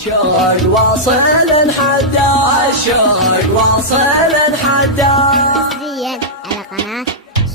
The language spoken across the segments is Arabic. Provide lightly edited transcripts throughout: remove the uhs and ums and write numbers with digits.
الشوق واصل حدا، الشوق واصل حدا. حصريا على قناة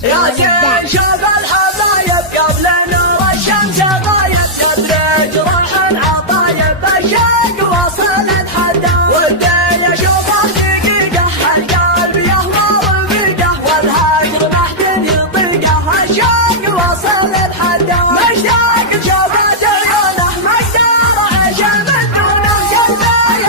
يا زين شوف الحبايب قبل نور الشمس غايب، نبرد روح العطايب الشوق واصل حدا. ودي اشوفه دقيقة القلب يهوى وبيده، والهجر ما حد يطيقه الشوق واصل حدا. مشتاق لشوفة عيونه مقدار عشا مفتونه، قلبي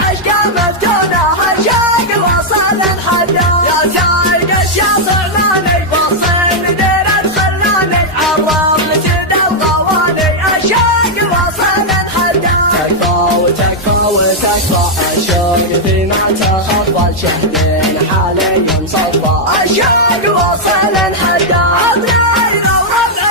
عشقه مفتونه الشوق واصل حدا. يا سايق الشاطر ماني وصل ديرة خلاني عرض لسد الغواني الشوق واصل حدا. تكفى وتكفى وتكفى الشوق فيما تخفى، الشهدين حاليا صفى الشوق واصل حدا. عطني لو ربع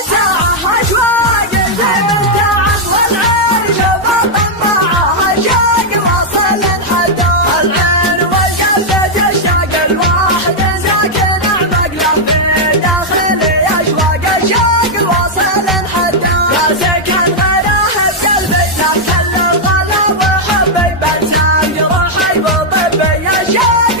ساعة اشواق تنتعب، والعين شوف الطماعة الشوق واصل حدا. العين والقلب تشتاق الواحد ساكن اعمق له في داخلي اشواق الشوق واصل حدا. يا سكن غلاه بقلبي لكن الغلا وحبي بنسى جروحي وطبي الشوق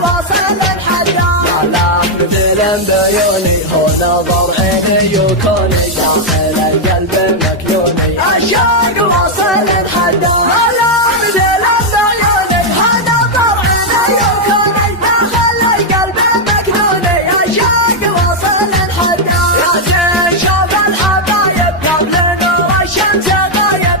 واصل حدا. لا مثل بعيوني هو نظر عيني يكوني داخل القلب مكيوني الشوق واصل حدا. لا مثل بعيوني هذا نظر عيني يكوني داخل القلب مكيوني الشوق واصل حدا. يا زين شوف الحبايب قبل نور الشمس غايب،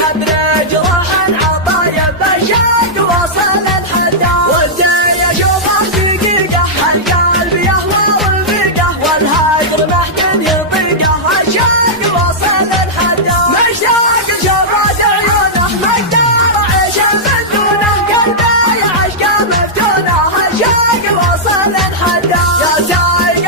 يدرج روح العطايب الشوق واصل حدا. ودي اشوفه دقيقة القلب يهوى وبيده، والهجر ما حد يطيقه الشوق واصل حدا. مشتاق لشوفة عيونه مقدار عيشه مفتونه، قلبي عشقه مفتونه الشوق واصل حدا. يا سايق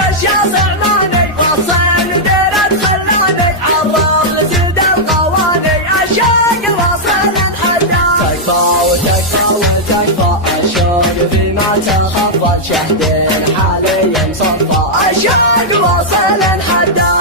الشاصع ماني وصل ديرة خلاني عرض لسد الغواني الشوق واصل حدا. تكفى وتكفى وتكفى الشوق فيما تخفى، الشهدين حاليا صفى الشوق واصل حدا.